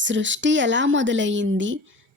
సృష్టి ఎలా మొదలయింది?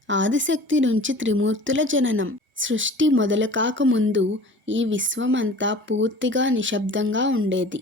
ఆదిశక్తి నుంచి త్రిమూర్తుల జననం. సృష్టి మొదలు కాకముందు ఈ విశ్వమంతా పూర్తిగా నిశ్శబ్దంగా ఉండేది.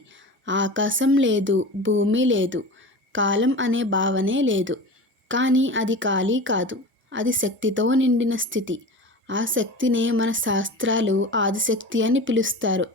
ఆకాశం లేదు, భూమి లేదు, కాలం అనే భావనే లేదు. కానీ అది ఖాళీ కాదు. అది శక్తితో నిండిన స్థితి. ఆ శక్తినే మన శాస్త్రాలు ఆదిశక్తి అని పిలుస్తారు.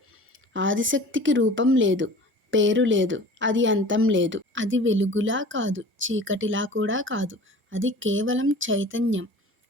ఆదిశక్తికి రూపం లేదు, పేరు లేదు, అది అంతం లేదు. అది వెలుగులా కాదు, చీకటిలా కూడా కాదు. అది కేవలం చైతన్యం.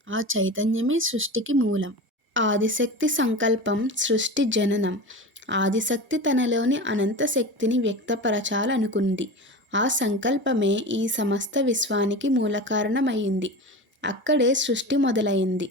ఆ చైతన్యమే సృష్టికి మూలం. ఆదిశక్తి సంకల్పం సృష్టి జననం. ఆదిశక్తి తనలోని అనంత శక్తిని వ్యక్తపరచాలనుకుంది. ఆ సంకల్పమే ఈ సమస్త విశ్వానికి మూలకారణమయ్యింది. అక్కడే సృష్టి మొదలైంది.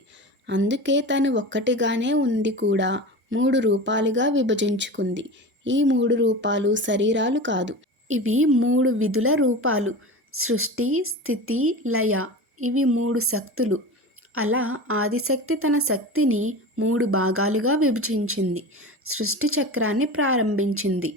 అందుకే తను ఒక్కటిగానే ఉండి కూడా 3 రూపాలుగా విభజించుకుంది. ఈ 3 రూపాలు శరీరాలు కాదు. ఇవి 3 విధుల రూపాలు. సృష్టి, స్థితి, లయ. ఇవి 3 శక్తులు. అలా ఆదిశక్తి తన శక్తిని 3 భాగాలుగా విభజించింది. సృష్టి చక్రాన్ని ప్రారంభించింది.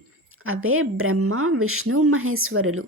అవే బ్రహ్మ, విష్ణు, మహేశ్వరులు.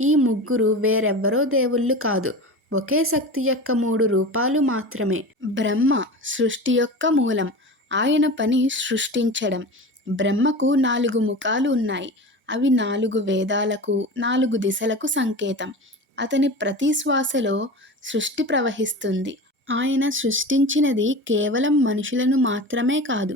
ఈ ముగ్గురు వేరెవ్వరో దేవుళ్ళు కాదు. ఒకే శక్తి యొక్క 3 రూపాలు మాత్రమే. బ్రహ్మ సృష్టి యొక్క మూలం. ఆయన పని సృష్టించడం. బ్రహ్మకు 4 ముఖాలు ఉన్నాయి. అవి 4 వేదాలకు, 4 దిశలకు సంకేతం. అతని ప్రతి శ్వాసలో సృష్టి ప్రవహిస్తుంది. ఆయన సృష్టించినది కేవలం మనుషులను మాత్రమే కాదు.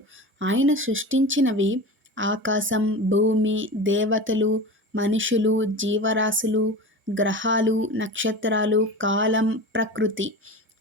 ఆయన సృష్టించినవి ఆకాశం, భూమి, దేవతలు, మనుషులు, జీవరాశులు, గ్రహాలు, నక్షత్రాలు, కాలం, ప్రకృతి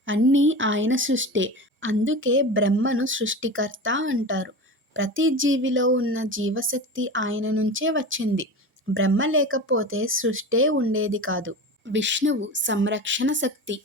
అన్నీ ఆయన సృష్టే. అందుకే బ్రహ్మను సృష్టికర్త అంటారు. ప్రతి జీవిలో ఉన్న జీవశక్తి ఆయన నుంచే వచ్చింది. బ్రహ్మ లేకపోతే సృష్టే ఉండేది కాదు. విష్ణువు సంరక్షణ శక్తి.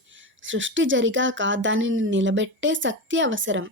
సృష్టి జరిగాక దానిని నిలబెట్టే శక్తి అవసరం.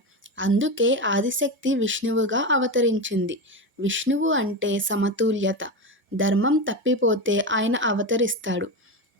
అందుకే ఆదిశక్తి విష్ణువుగా అవతరించింది. విష్ణువు అంటే సమతుల్యత. ధర్మం తప్పిపోతే ఆయన అవతరిస్తాడు.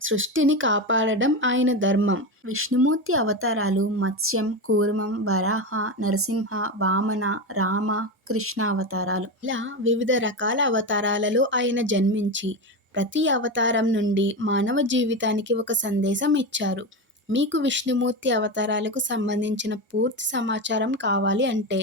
సృష్టిని కాపాడడం ఆయన ధర్మం. విష్ణుమూర్తి అవతారాలు మత్స్యం, కూర్మం, వరాహ, నరసింహ, వామన, రామ, కృష్ణ అవతారాలు. ఇలా వివిధ రకాల అవతారాలలో ఆయన జన్మించి ప్రతి అవతారం నుండి మానవ జీవితానికి ఒక సందేశం ఇచ్చారు. మీకు విష్ణుమూర్తి అవతారాలకు సంబంధించిన పూర్తి సమాచారం కావాలి అంటే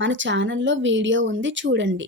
మన ఛానల్లో వీడియో ఉంది, చూడండి.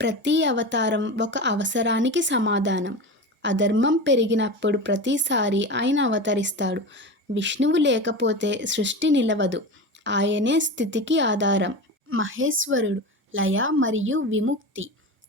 ప్రతి అవతారం ఒక అవసరానికి సమాధానం. అధర్మం పెరిగినప్పుడు ప్రతిసారి ఆయన అవతరిస్తాడు. విష్ణువు లేకపోతే సృష్టి నిలవదు. ఆయనే స్థితికి ఆధారం. మహేశ్వరుడు లయ మరియు విముక్తి.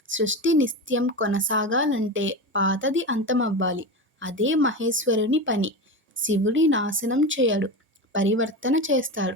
సృష్టి నిత్యం కొనసాగాలంటే పాతది అంతమవ్వాలి. అదే మహేశ్వరుని పని. శివుడి నాశనం చేయడు, పరివర్తన చేస్తాడు.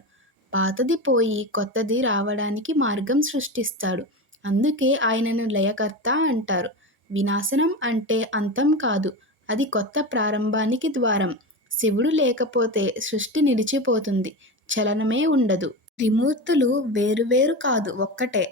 పాతది పోయి కొత్తది రావడానికి మార్గం సృష్టిస్తాడు. అందుకే ఆయనను లయకర్త అంటారు. వినాశనం అంటే అంతం కాదు, అది కొత్త ప్రారంభానికి ద్వారం. శివుడు లేకపోతే సృష్టి నిలిచిపోతుంది, చలనమే ఉండదు. త్రిమూర్తులు వేరువేరు కాదు, ఒక్కటే.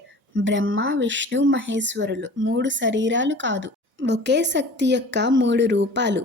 బ్రహ్మ, విష్ణు, మహేశ్వరులు 3 శరీరాలు కాదు, ఒకే శక్తి యొక్క 3 రూపాలు.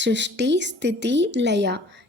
సృష్టి, స్థితి, లయ.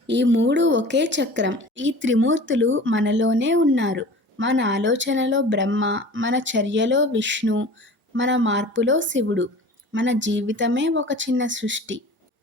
ఈ 3 ఒకే చక్రం. ఈ త్రిమూర్తులు మనలోనే ఉన్నారు. మన ఆలోచనలో బ్రహ్మ, మన చర్యలో విష్ణు, మన మార్పులో శివుడు. మన జీవితమే ఒక చిన్న సృష్టి.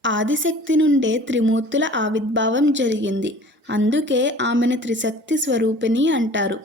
ఆదిశక్తి నుండే త్రిమూర్తుల ఆవిర్భావం జరిగింది. అందుకే ఆమెను త్రిశక్తి స్వరూపిణి అంటారు.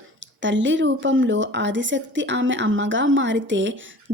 తల్లి రూపంలో ఆదిశక్తి ఆమె అమ్మగా మారితే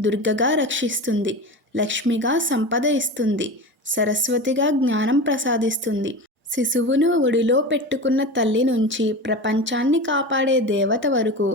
దుర్గగా రక్షిస్తుంది, లక్ష్మిగా సంపద ఇస్తుంది, సరస్వతిగా జ్ఞానం ప్రసాదిస్తుంది. శిశువును ఒడిలో పెట్టుకున్న తల్లి నుంచి ప్రపంచాన్ని కాపాడే దేవత వరకు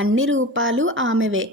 అన్ని రూపాలు ఆమెవే.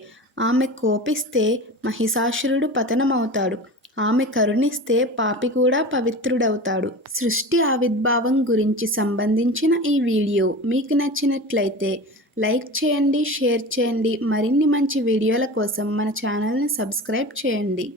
ఆమె కోపిస్తే మహిషాసురుడు పతనమవుతాడు. ఆమె కరుణిస్తే పాపి కూడా పవిత్రుడవుతాడు. సృష్టి ఆవిర్భావం గురించి సంబంధించిన ఈ వీడియో మీకు నచ్చినట్లయితే లైక్ చేయండి, షేర్ చేయండి. మరిన్ని మంచి వీడియోల కోసం మన ఛానల్ని సబ్స్క్రైబ్ చేయండి.